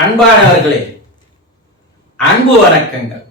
அன்பானவர்களே, அன்பு வணக்கங்கள்.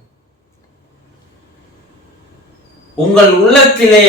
உங்கள் உள்ளத்திலே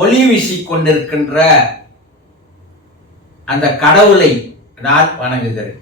ஒளி வீசிக் கொண்டிருக்கின்ற அந்த கடவுளை நான் வணங்குகிறேன்.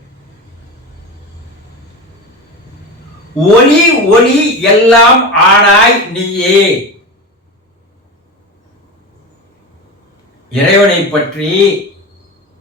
ஒளி ஒளி எல்லாம் ஆனாய் நீயே. இறைவனை பற்றி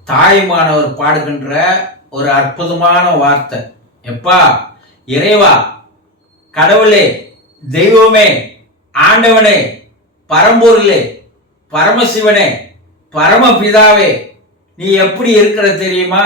தாய்மானவர் பாடுகின்ற ஒரு அற்புதமான வார்த்தை. எப்பா, இறைவா, கடவுளே, தெய்வமே, ஆண்டவனே, பரம்பொருளே, பரமசிவனே, பரமபிதாவே, நீ எப்படி இருக்கிற தெரியுமா?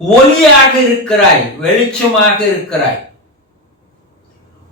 ஒளியாக இருக்கிறாய், வெளிச்சமாக இருக்கிறாய்,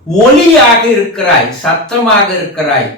ஒளியாக இருக்கிறாய், சத்தமாக இருக்கிறாய்.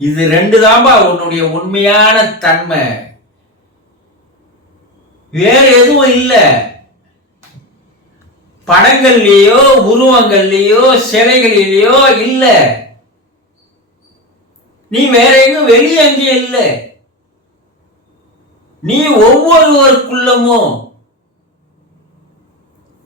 இது ரெண்டு தான்பா உன்னுடைய உண்மையான தன்மை. வேற எதுவும் இல்லை. படங்கள்லயோ உருவங்கள்லயோ சிலைகளிலேயோ இல்ல. நீ வேற எங்கும் வெளியே அங்கே இல்லை. நீ ஒவ்வொருவருக்குள்ளமும்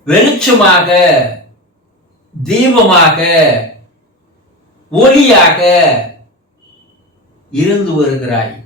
வெளிச்சமாக, தீபமாக, ஒளியாக இருந்து வருகிறாய்.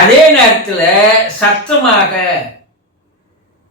அதே நேரத்தில் சத்தமாக,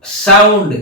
சவுண்ட்,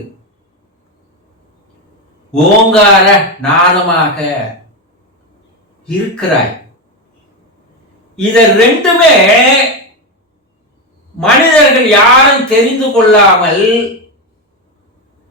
ஓங்கார நாதமாக இருக்கிறாய். இத ரெண்டுமே மனிதர்கள் யாரும் தெரிந்து கொள்ளாமல்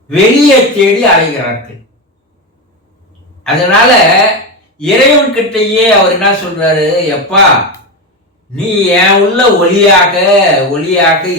வெளியே தேடி அலைகிறார்கள். அதனால இறைவன் கிட்டயே அவர் என்ன சொல்றாரு? எப்பா, நீ என் உள்ள ஒளியாக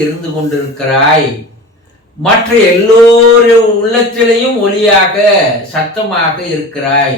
இருந்து கொண்டிருக்கிறாய். மற்ற எல்லோரும் உள்ளத்திலையும் ஒளியாக, சத்தமாக இருக்கிறாய்.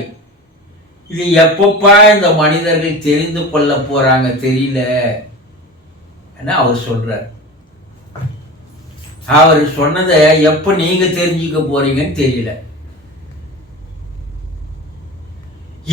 இது எப்பப்பா இந்த மனிதர்கள் தெரிந்து கொள்ள போறாங்க தெரியல. அவர் சொல்றார். அவர் சொன்னதை எப்ப நீங்க தெரிஞ்சுக்க போறீங்கன்னு தெரியல.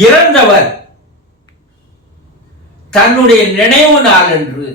இறந்தவர் தன்னுடைய நினைவு நாள் என்று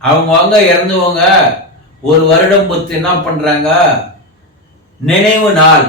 அவங்க இறந்தவங்க ஒரு வருடம் பொறுத்து என்ன பண்றாங்க? நினைவு நாள்,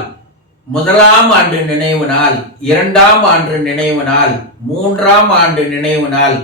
முதலாம் ஆண்டு நினைவு நாள், இரண்டாம் ஆண்டு நினைவு நாள், மூன்றாம் ஆண்டு நினைவு நாள்.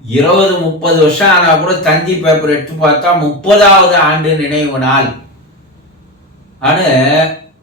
20-30 வருஷம் ஆனா கூட தந்தி பேப்பர் எடுத்து பார்த்தா 30வது ஆண்டு நினைவு நாள் ஆனு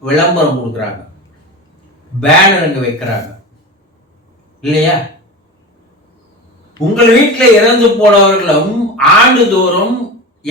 விளம்பரம் கொடுக்குறாங்க, பேனர் அங்க வைக்கிறாங்க இல்லையா? உங்கள் வீட்டில் இறந்து போனவர்களும் ஆண்டுதோறும்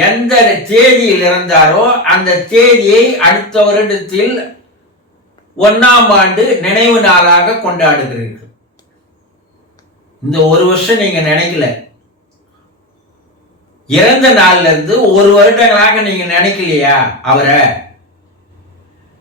எந்த தேதியில் இறந்தாரோ அந்த தேதியை அடுத்த வருடத்தில் 1ஆம் ஆண்டு நினைவு நாளாக கொண்டாடுகிறீர்கள். இந்த ஒரு வருஷம் நீங்க நினைக்கல, இறந்த நாள்ல இருந்து ஒரு வருடங்களாக நீங்க நினைக்கலையா அவரை?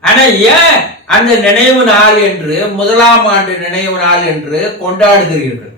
ஆனா ஏன் அந்த நினைவு நாள் என்று, முதலாம் ஆண்டு நினைவு நாள் என்று கொண்டாடுகிறீர்கள்?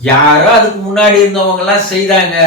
யாரோ அதுக்கு முன்னாடி இருந்தவங்க எல்லாம் செய்தாங்க.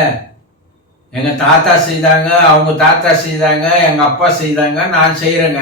எங்க தாத்தா செய்தாங்க, அவங்க தாத்தா செய்தாங்க, எங்க அப்பா செய்தாங்க, நான் செய்யறேங்க.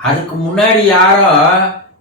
அதுக்கு முன்னாடி யாரோ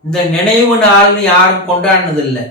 இந்த நினைவு நாள்னு யாரும் கொண்டாடினது இல்லை.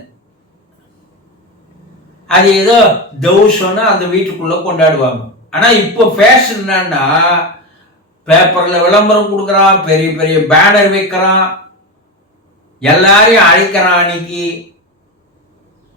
அது ஏதோ தௌஷம்னா அந்த வீட்டுக்குள்ள கொண்டாடுவாங்க. ஆனா இப்போ ஃபேஷன் என்னன்னா, பேப்பர்ல விளம்பரம் கொடுக்குறான், பெரிய பெரிய பேனர் வைக்கிறான், எல்லாரையும் அழைக்கிறான், அன்னைக்கு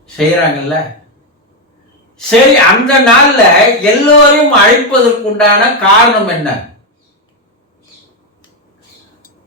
செய்யறாங்கல்ல. சரி, அந்த நாள்ல எல்லோரையும் அழைப்பதற்குண்டான காரணம் என்ன?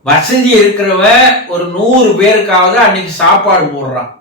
வசதி இருக்கிறவன் ஒரு 100 பேருக்காவது அன்னைக்கு சாப்பாடு போடுறான்.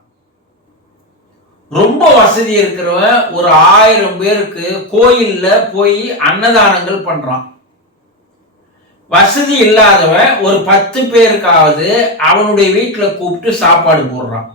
ரொம்ப வசதி இருக்கிறவன் ஒரு 1000 பேருக்கு கோயில்ல போய் அன்னதானங்கள் பண்றான். வசதி இல்லாதவன் ஒரு 10 பேருக்காவது அவனுடைய வீட்டுல கூப்பிட்டு சாப்பாடு போடுறான்.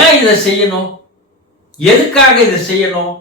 ஏன் இதை செய்யணும்? எதுக்காக இதை செய்யணும்?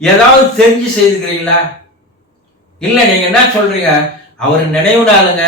ஏதாவது தெரிஞ்சு செய்துக்கிறீங்களா? இல்ல, நீங்க என்ன சொல்றீங்க? அவர் நினைவு நாளுங்க,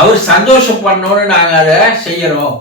அவர் சந்தோஷம் பண்ணணும்னு நாங்க அதை செய்யறோம்,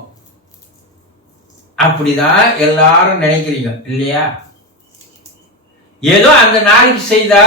அப்படிதான் எல்லாரும் நினைக்கிறீங்க இல்லையா? ஏதோ அந்த நாளைக்கு செய்தா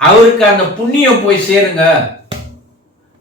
அவருக்கு அந்த புண்ணியம் போய் சேருங்க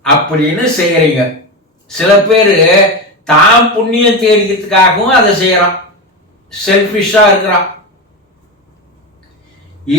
அப்படின்னு செய்யறீங்க. சில பேர் தான் புண்ணியம் தேடிக்கிறதுக்காகவும் அதை செய்யறான், செல்ஃபிஷா இருக்கிறான்.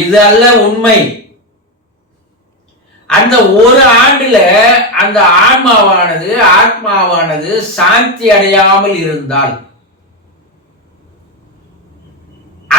இதல்ல உண்மை. அந்த ஒரு ஆண்டுல அந்த ஆத்மாவானது சாந்தி அடையாமல் இருந்தால்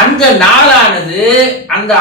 அந்த நாளானது, அந்த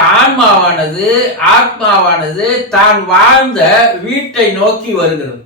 ஆத்மாவானது தான் வாழ்ந்த வீட்டை நோக்கி வருகிறது.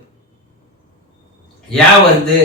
ஏன் வருது?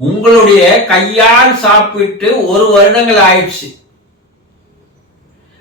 உங்களுடைய கையால் சாப்பிட்டு 1 வருடங்கள் ஆயிடுச்சு.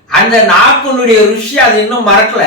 அந்த நாக்குனுடைய ருசி அது இன்னும் மறக்கல.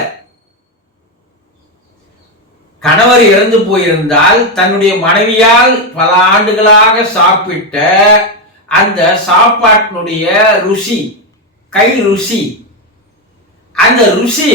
கணவர் இறந்து போயிருந்தால் தன்னுடைய மனைவியால் பல ஆண்டுகளாக சாப்பிட்ட அந்த சாப்பாட்டினுடைய ருசி, கை ருசி, அந்த ருசி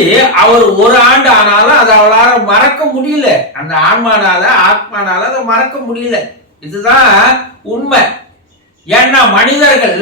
அவர் 1 ஆண்டு ஆனாலும் அதை அவளால் மறக்க முடியல. அந்த ஆத்மானால அதை மறக்க முடியல. இதுதான் உண்மை. ஏன்னா மனிதர்கள்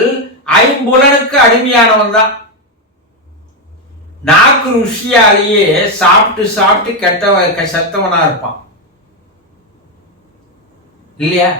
5 புலனுக்கு அடிமையானவன் தான். நாக்கு ருசியாலேயே சாப்பிட்டு செத்தவனா இருப்பான் இல்லையா?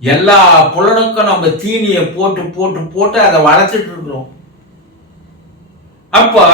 எல்லா புலனுக்கும் நம்ம தீனியை போட்டு போட்டு போட்டு அதை வளர்த்துட்டு இருக்கிறோம். அப்ப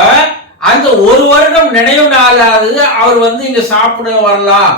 அந்த 1 வருடம் நினைவு நாளாவது அவர் இங்க சாப்பிட வரலாம்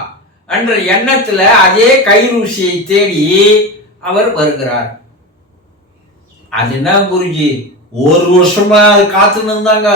என்ற எண்ணத்துல அதே கை ருசியை தேடி அவர் வருகிறார். அது என்ன குருஜி 1 வருஷமா அது காத்துன்னு இருந்தாங்க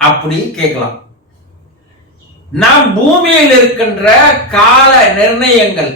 அப்படி கேட்கலாம். நாம் பூமியில் இருக்கின்ற கால நிர்ணயங்கள்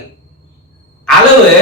அளவு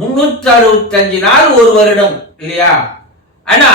365 நாள் 1 வருடம் இல்லையா? ஆனா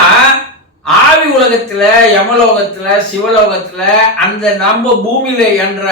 ஆவி உலகத்துல, யமலோகத்துல, சிவலோகத்துல அந்த நம்ம பூமியில என்ற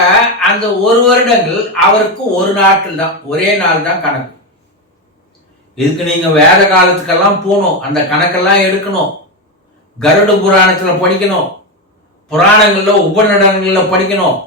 அந்த 1 வருடங்கள் அவருக்கு 1 நாட்கள் தான், ஒரே நாள் தான் கணக்கு. இதுக்கு நீங்க வேத காலத்துக்கெல்லாம் போகணும், அந்த கணக்கெல்லாம் எடுக்கணும், கருட புராணத்துல படிக்கணும், புராணங்கள்ல உபநிடங்கள்ல படிக்கணும்.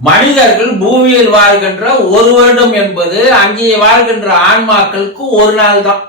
மனிதர்கள் பூமியில் வாழ்கின்ற 1 வருடம் என்பது அங்கே வாழ்கின்ற ஆன்மாக்களுக்கு 1 நாள் தான்.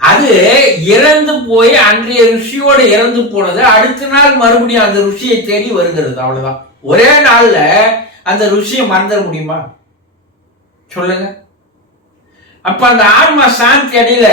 அது இறந்து போய் அன்றைய ருசியோடு இறந்து போனது அடுத்த நாள் மறுபடியும் அந்த ருசியை தேடி வருகிறது. அவ்வளவுதான். ஒரே நாள்ல அந்த ருசியை மறந்துட முடியுமா சொல்லுங்க? அப்ப அந்த ஆன்மா சாந்தி அடையல.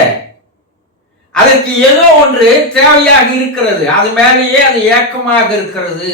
அதற்கு ஏதோ ஒன்று தேவையாக இருக்கிறது, அது மேலேயே அது ஏக்கமாக இருக்கிறது.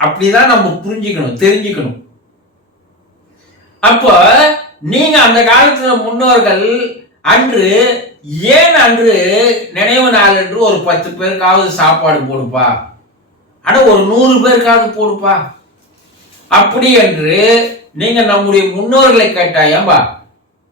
அப்படிதான் நம்ம புரிஞ்சுக்கணும், தெரிஞ்சுக்கணும். அப்போ நீங்க அந்த காலத்துல முன்னோர்கள் ஏன் அன்று நினைவு நாள் என்று ஒரு 10 பேருக்காவது சாப்பாடு போடுப்பா, ஆனா ஒரு 100 பேருக்காவது போடுப்பா அப்படி என்று நீங்க நம்முடைய முன்னோர்களை கேட்டா, ஏன்பா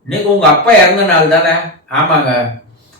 இன்னைக்கு உங்க அப்பா இறந்த நாள் தானே? ஆமாங்க,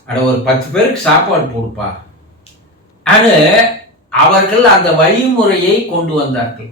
அட ஒரு 10 பேருக்கு சாப்பாடு போடுப்பா ஆனா அவர்கள் அந்த வழிமுறையை கொண்டு வந்தார்கள்.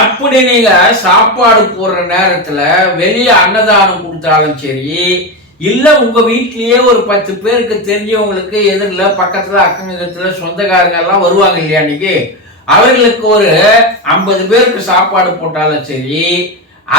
அப்படி நீங்க சாப்பாடு போடுற நேரத்துல வெளியே அன்னதானம் கொடுத்தாலும் சரி, இல்ல உங்க வீட்லயே ஒரு 10 பேருக்கு தெரிஞ்சவங்களுக்கு எதிரில் பக்கத்துல அக்கங்கத்துல சொந்தக்காரங்க எல்லாம் வருவாங்க இல்லையா, அன்னைக்கு அவர்களுக்கு ஒரு 50 பேருக்கு சாப்பாடு போட்டாலும் சரி,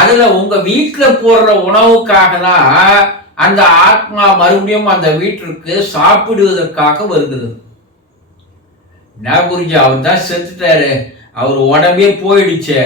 அதுல உங்க வீட்டுல போடுற உணவுக்காக தான் அந்த ஆத்மா மறுபடியும் அந்த வீட்டிற்கு சாப்பிடுவதற்காக வருகிறது. என்ன குருஜி, அவர் தான் செத்துட்டாரு, அவர் உடம்பே போயிடுச்சு,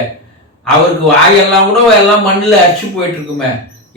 அவருக்கு வாயெல்லாம் கூட எல்லாம் மண்ணில் அரிச்சு போயிட்டு இருக்குமே,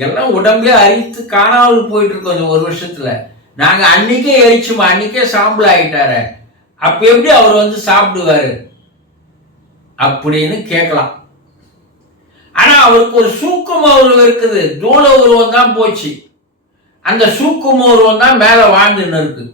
எல்லாம் உடம்பே அரித்து காணாமல் போயிட்டு இருக்கோம் இந்த 1 வருஷத்துல, நாங்க அன்னைக்கே எரிச்சுமா, அன்னைக்கே சாம்பல் ஆகிட்டாரு, அப்ப எப்படி அவர் சாப்பிடுவாரு அப்படின்னு கேட்கலாம். ஆனா அவருக்கு ஒரு சூக்கும உருவம் இருக்குது, தூள உருவம் தான் போச்சு, அந்த சூக்கும உருவம் தான் மேல வாழ்ந்துன்னு இருக்கு.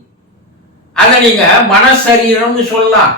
அதை நீங்க மனசரீரம்னு சொல்லலாம்,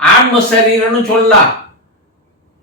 ஆன்ம சரீரம்னு சொல்லலாம்,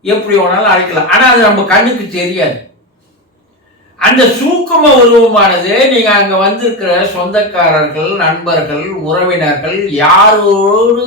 எப்படி வேணாலும் அழைக்கலாம். ஆனா அது நம்ம கண்ணுக்கு தெரியாது. அந்த சூக்கும உருவமானது நீங்க அங்க வந்திருக்கிற சொந்தக்காரர்கள், நண்பர்கள், உறவினர்கள் யாரோடு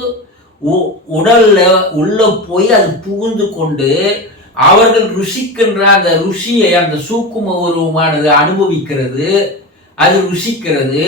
உடல்ல உள்ள போய் அது புகுந்து கொண்டு அவர்கள் ருசிக்கின்ற அந்த ருசியை அந்த சூக்கும உருவமானது அனுபவிக்கிறது, அது ருசிக்கிறது.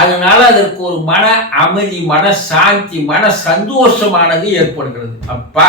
அதனால அதற்கு ஒரு மன அமைதி, மன சாந்தி, மன சந்தோஷமானது ஏற்படுகிறது. அப்பா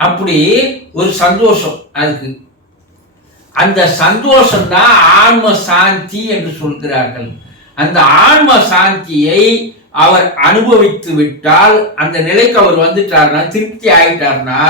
அப்படி ஒரு சந்தோஷம், அதுக்கு அந்த சந்தோஷம் தான் ஆன்ம சாந்தி என்று சொல்கிறார்கள். அந்த ஆன்ம சாந்தியை அவர் அனுபவித்து விட்டால், அந்த நிலைக்கு அவர் வந்துட்டார்னா, திருப்தி ஆயிட்டார்னா,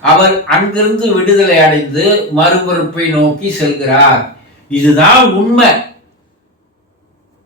அவர் அங்கிருந்து விடுதலை அடைந்து மறுபிறப்பை நோக்கி செல்கிறார். இதுதான் உண்மை.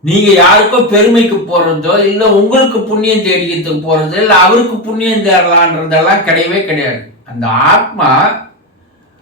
நீங்க யாருக்கோ பெருமைக்கு போறதோ இல்ல உங்களுக்கு புண்ணியம் தேடிக்கிறதுக்கு போறது இல்ல அவருக்கு புண்ணியம் தேடலான்றதெல்லாம் கிடையவே கிடையாது. அந்த ஆத்மா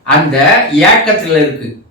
அந்த ஏக்கத்துல இருக்கு.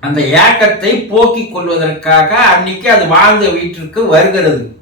அந்த ஏக்கத்தை போக்கிக் கொள்வதற்காக அன்னைக்கு அது வாழ்ந்த வீட்டிற்கு வருகிறது.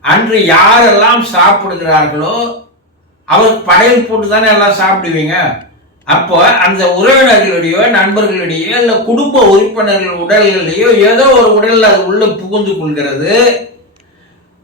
அன்று யாரெல்லாம் சாப்பிடுகிறார்களோ அவர் படையல் போட்டு தானே எல்லாம் சாப்பிடுவீங்க. அப்போ அந்த உறவினர்களுடையோ நண்பர்களுடையோ இல்ல குடும்ப உறுப்பினர்கள் உடல்களையோ ஏதோ ஒரு உடல் அது உள்ள புகுந்து கொள்கிறது.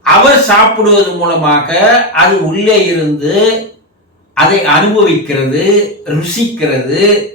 அவர் சாப்பிடுவது மூலமாக அது உள்ளே இருந்து அதை அனுபவிக்கிறது, ருசிக்கிறது.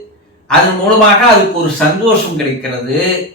அதன் மூலமாக அதுக்கு ஒரு சந்தோஷம் கிடைக்கிறது.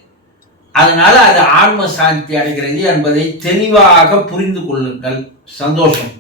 அதனால அது ஆன்ம சாந்தி அடைகிறது என்பதை தெளிவாக புரிந்து கொள்ளுங்கள். சந்தோஷம்.